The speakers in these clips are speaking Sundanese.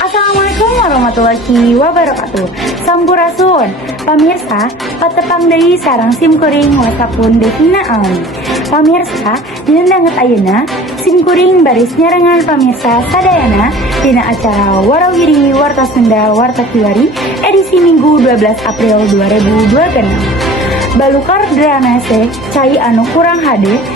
Assalamualaikum warahmatullahi wabarakatuh. Sampurasun, pamirsa, patepang deui sareng simkuring wasapun Devina Alami. Pamirsa, dina danget ayeuna, simkuring baris nyarengan pamirsa sadayana dina acara Warawiri Warta Sunda Warta Kiwari edisi Minggu 12 April 2026. Balukar drainase cai anu kurang hade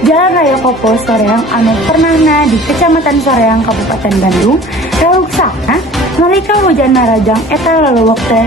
Jalan Raya Kopo Soreang anu pernahna di Kecamatan Soreang Kabupaten Bandung raruksakna nalika hujan narajang eta lelewek teh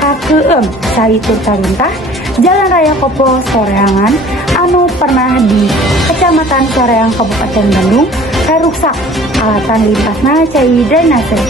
kakeueum cai tur taruntah Jalan Raya Kopo Soreangan anu pernah di Kecamatan Soreang Kabupaten Bandung raruksak alatan limpasna cai drainase.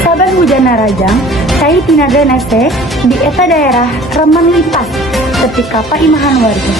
Saban hujan narajang cai tina drainase di eta daerah remen limpas ketika paimahan warga.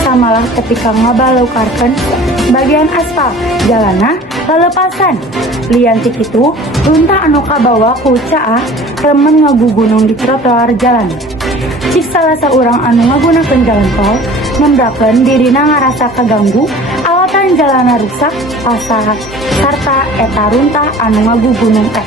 Samalah ketika ngabaleukarkeun bagian aspal jalana lalepasan. Lian ti kitu luntah anu kabawa ku caah remen ngagugunung di trotoar jalan. Cik salah saurang anu ngagunakeun jalan tol membrakeun dirina ngarasa kaganggu alatan jalana rusak pasar sarta eta runtah anu ngagugunung teh.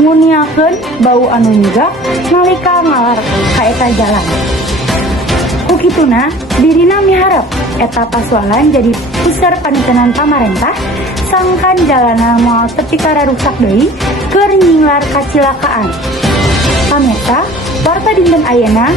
Muniakeun bau anu nyegah nalika ngalar ka eta jalan. Ukituna dirina miharap eta pasualan jadi pusar panitenan pamarentah sangkan jalana moal tepi kara rusak deui keur nyinglar kacilakaan. Pamirsa, warta dinten ayeuna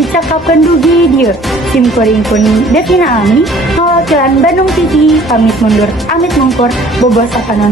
dicakapkeun dugi dieu simkuring kuning Devina Alami ngawakilan Bandung TV pamit mundur amit mungkur boboh sapanon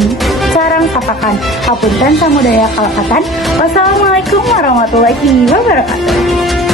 sareng sapakan hapunten samudaya kalekatan. Wassalamualaikum warahmatullahi wabarakatuh.